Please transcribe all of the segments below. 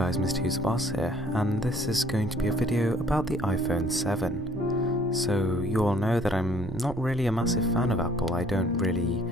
guys, Mr. User Boss here, and this is going to be a video about the iPhone 7. So you all know that I'm not really a massive fan of Apple. I don't really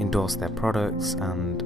endorse their products, and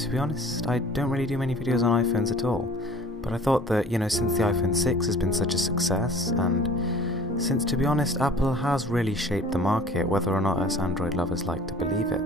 to be honest, I don't really do many videos on iPhones at all. But I thought that, since the iPhone 6 has been such a success, and since, to be honest, Apple has really shaped the market, whether or not us Android lovers like to believe it,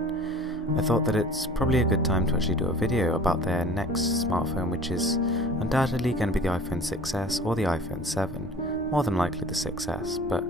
I thought that it's probably a good time to actually do a video about their next smartphone, which is undoubtedly going to be the iPhone 6s or the iPhone 7, more than likely the 6s, but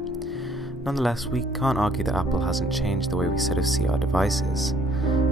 nonetheless we can't argue that Apple hasn't changed the way we sort of see our devices.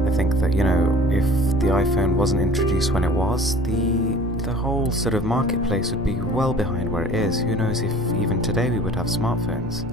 I think that, if the iPhone wasn't introduced when it was, the whole sort of marketplace would be well behind where it is. Who knows if even today we would have smartphones.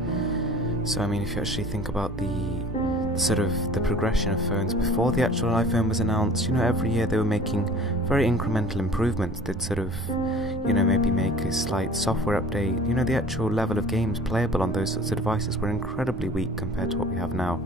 So if you actually think about the progression of phones before the actual iPhone was announced, every year they were making very incremental improvements. They'd sort of, maybe make a slight software update. The actual level of games playable on those sorts of devices were incredibly weak compared to what we have now.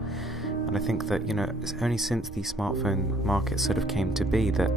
And I think that, it's only since the smartphone market sort of came to be that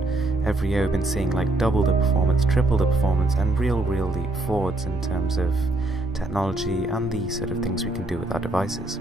every year we've been seeing like double the performance, triple the performance, and real leap forwards in terms of technology and the sort of things we can do with our devices.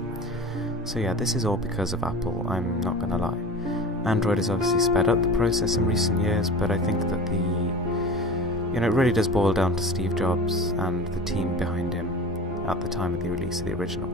So yeah, this is all because of Apple, I'm not gonna lie. Android has obviously sped up the process in recent years, but I think that it really does boil down to Steve Jobs and the team behind him at the time of the release of the original.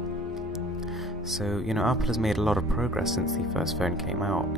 So, Apple has made a lot of progress since the first phone came out.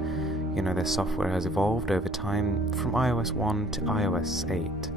Their software has evolved over time from iOS9 to iOS8.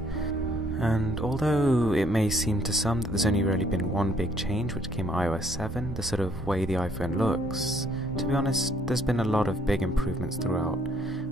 And although it may seem to some that there's only really been one big change, which came at iOS 7, the sort of way the iPhone looks, to be honest, there's been a lot of big improvements throughout.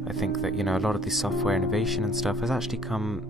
I think that, a lot of the software innovation and stuff has actually come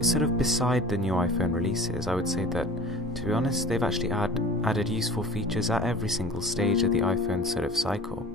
sort of beside the new iPhone releases. I would say that, to be honest, they've actually added useful features at every single stage of the iPhone sort of cycle.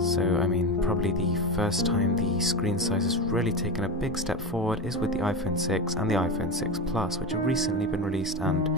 So, probably the first time the screen size has really taken a big step forward is with the iPhone 6 and the iPhone 6 Plus, which have recently been released, and,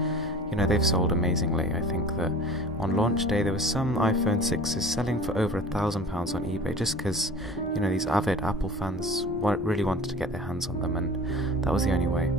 they've sold amazingly. I think that on launch day there were some iPhone 6s selling for over £1,000 on eBay, just because, these avid Apple fans really wanted to get their hands on them, and that was the only way.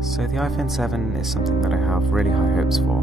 So the iPhone 7 is something that I have really high hopes for.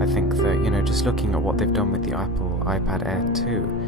I think that, just looking at what they've done with the Apple iPad Air 2,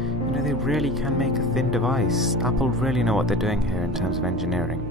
they really can make a thin device. Apple really know what they're doing here in terms of engineering.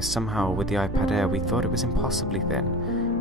Somehow with the iPad Air we thought it was impossibly thin,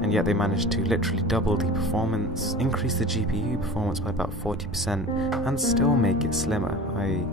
and yet they managed to literally double the performance, increase the GPU performance by about 40%, and still make it slimmer. I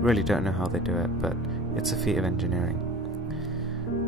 really don't know how they do it, but it's a feat of engineering.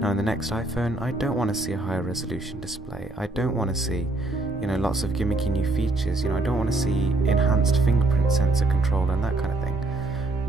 Now in the next iPhone, I don't want to see a higher resolution display. I don't want to see, lots of gimmicky new features. I don't want to see enhanced fingerprint sensor control and that kind of thing.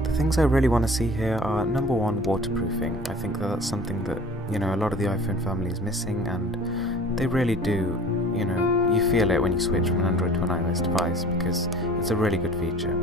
The things I really want to see here are, number one, waterproofing. I think that that's something that, a lot of the iPhone family is missing, and they really do, you feel it when you switch from an Android to an iOS device, because it's a really good feature.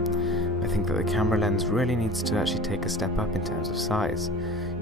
I think that the camera lens really needs to actually take a step up in terms of size.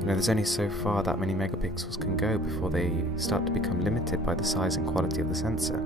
There's only so far that many megapixels can go before they start to become limited by the size and quality of the sensor.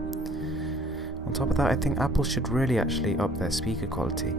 On top of that, I think Apple should really actually up their speaker quality.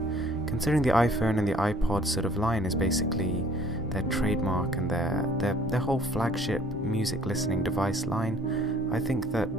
Considering the iPhone and the iPod sort of line is basically their trademark and their whole flagship music listening device line, I think that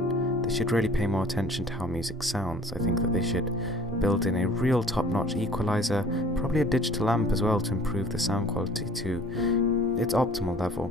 they should really pay more attention to how music sounds. I think that they should build in a real top-notch equalizer, probably a digital amp as well, to improve the sound quality to its optimal level.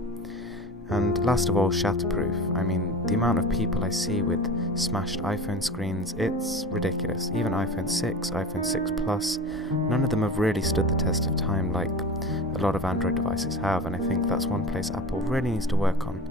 And last of all, shatterproof. The amount of people I see with smashed iPhone screens, it's ridiculous. Even iPhone 6, iPhone 6 Plus, none of them have really stood the test of time like a lot of Android devices have, and I think that's one place Apple really needs to work on.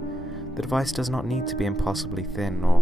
The device does not need to be impossibly thin or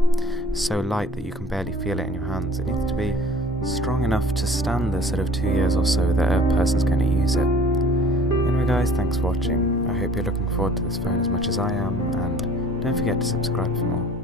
so light that you can barely feel it in your hands. It needs to be strong enough to stand the sort of 2 years or so that a person's going to use it. Anyway guys, thanks for watching. I hope you're looking forward to this phone as much as I am, and don't forget to subscribe for more.